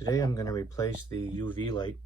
Today I'm going to replace the UV light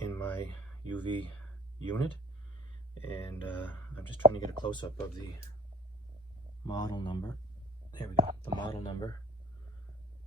in my UV unit, and I'm just trying to get a close-up of the model number. There we go, the model number.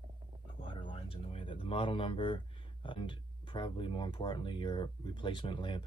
The water line's in the way there. The model number, and probably more importantly, your replacement lamp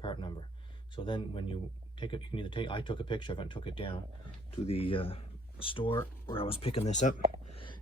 part number. So then when you take it, you can either take, I took a picture of it and took it down to the store where I was picking this up,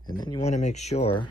and then you want to make sure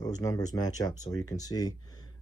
those numbers match up. So you can see,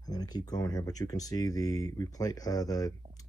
I'm going to keep going here, but you can see the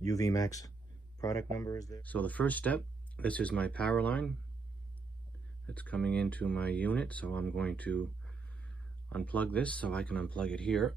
UV Max product number is there. So the first step, this is my power line that's coming into my unit. So I'm going to unplug this so I can unplug it here.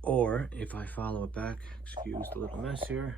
Or if I follow it back, excuse the little mess here,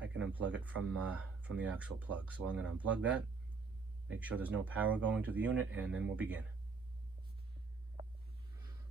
I can unplug it from the actual plug. So I'm going to unplug that, make sure there's no power going to the unit, and then we'll begin.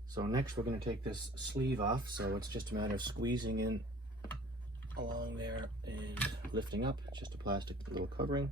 So next we're going to take this sleeve off, so it's just a matter of squeezing in along there and lifting up. It's just a plastic little covering.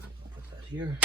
I'll put that here.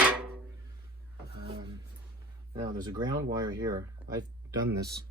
Now there's a ground wire here. I've done this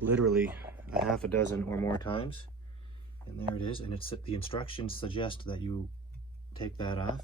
literally a half a dozen or more times, and there it is, and it's the instructions suggest that you take that off,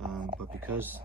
but because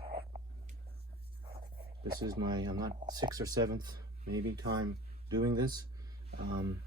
this is I'm not 6th or 7th maybe time doing this, I'm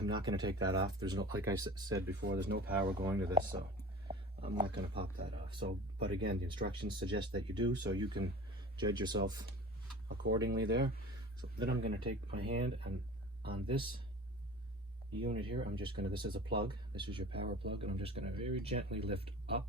not going to take that off. There's no, like I said before, there's no power going to this, so I'm not going to pop that off. So, but again, the instructions suggest that you do, so you can judge yourself accordingly there. So then I'm going to take my hand, and on this unit here, I'm just going to, this is a plug, this is your power plug, and I'm just going to very gently lift up.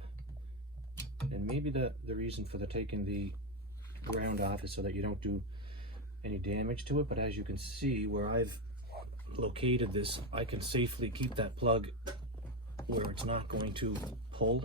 And maybe the reason for taking the ground off is so that you don't do any damage to it, but as you can see where I've located this, I can safely keep that plug where it's not going to pull.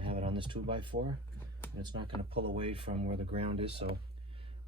I have it on this 2x4, and it's not going to pull away from where the ground is, so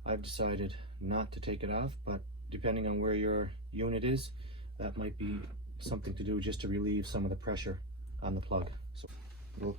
I've decided not to take it off, but depending on where your unit is, that might be something to do just to relieve some of the pressure on the plug. So little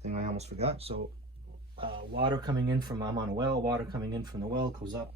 thing I almost forgot. So water coming in from, I'm on a well, water coming in from the well goes up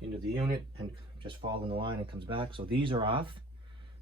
into the unit and just follow in the line and comes back. So these are off.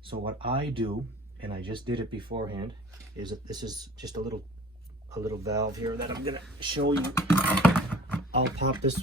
So what I do, and I just did it beforehand, is that this is just a little valve here that I'm gonna show you. I'll pop this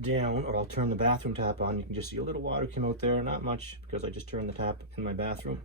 down, or I'll turn the bathroom tap on. You can just see a little water came out there, not much because I just turned the tap in my bathroom,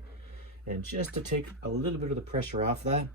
and just to take a little bit of the pressure off that.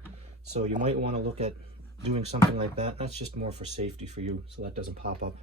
So you might want to look at doing something like that. That's just more for safety for you, so that doesn't pop up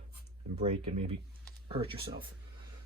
and break and maybe hurt yourself.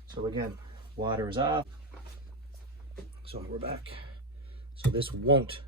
So again, water is off. So we're back. So this won't,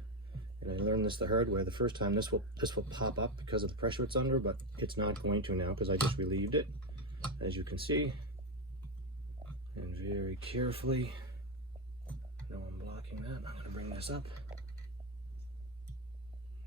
and I learned this the hard way the first time, this will pop up because of the pressure it's under, but it's not going to now because I just relieved it, as you can see. And very carefully, now I'm blocking that, I'm going to bring this up.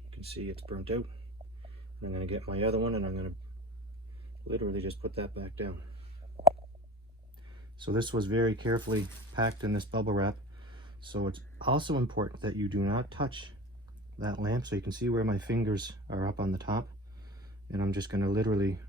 You can see it's burnt out. I'm going to get my other one, and I'm going to literally just put that back down. So this was very carefully packed in this bubble wrap. So it's also important that you do not touch that lamp. So you can see where my fingers are up on the top, and I'm just going to literally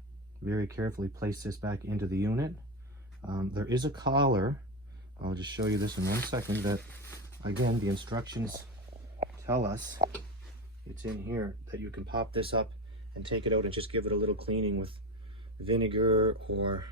very carefully place this back into the unit. There is a collar. I'll just show you this in 1 second, that again the instructions tell us, it's in here, that you can pop this up and take it out and just give it a little cleaning with vinegar or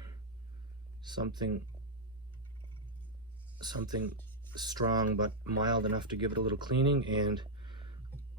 something strong but mild enough to give it a little cleaning. And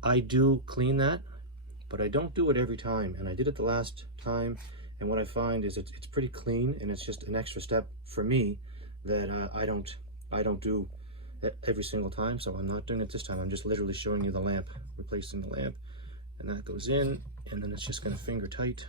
I do clean that, but I don't do it every time, and I did it the last time, and what I find is it's pretty clean, and it's just an extra step for me that I don't do every single time. So I'm not doing it this time. I'm just literally showing you the lamp, replacing the lamp, and that goes in, and then it's just going to finger tight,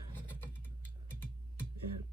and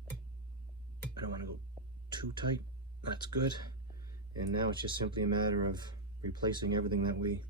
I don't want to go too tight. That's good. And now it's just simply a matter of replacing everything that we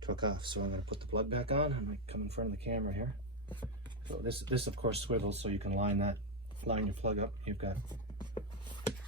took off. So I'm going to put the plug back on. I'm going to come in front of the camera here. So this of course swivels, so you can line your plug up. You've got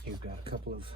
a couple of,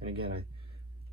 and again,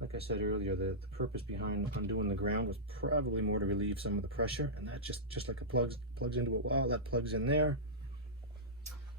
like I said earlier, the purpose behind undoing the ground was probably more to relieve some of the pressure, and that just like it plugs into it well. That plugs in there.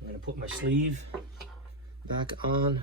I'm going to put my sleeve back on,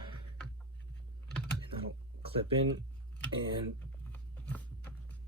and that'll clip in, and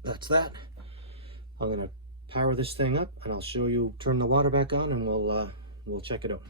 that's that. I'm going to power this thing up, and I'll show you, turn the water back on, and we'll check it out.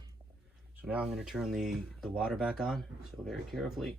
So now I'm going to turn the water back on, so very carefully.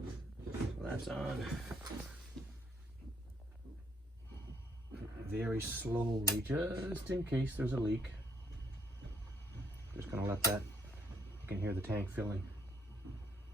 So that's on. Very slowly, just in case there's a leak. Just gonna let that, you can hear the tank filling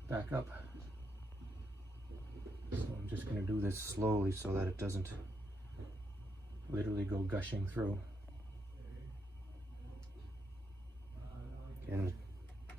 back up. So I'm just gonna do this slowly so that it doesn't literally go gushing through. And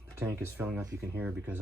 the tank is filling up, you can hear, because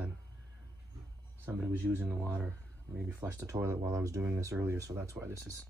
somebody was using the water, maybe flushed the toilet while I was doing this earlier, so that's why this is,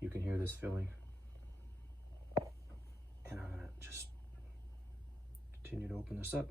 you can hear this filling. And I'm gonna just continue to open this up.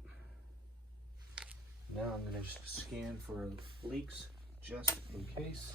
Now I'm gonna just scan for leaks, just in case.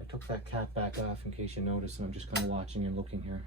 I took that cap back off in case you notice, and I'm just kind of watching and looking here.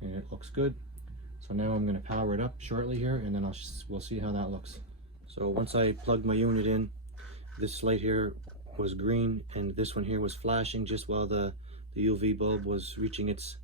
And it looks good. So now I'm gonna power it up shortly here, and then we'll see how that looks. So once I plugged my unit in, this light here was green, and this one here was flashing just while the UV bulb was reaching its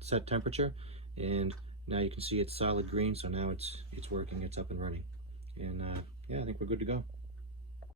set temperature, and now you can see it's solid green. So now it's working, it's up and running, and yeah, I think we're good to go.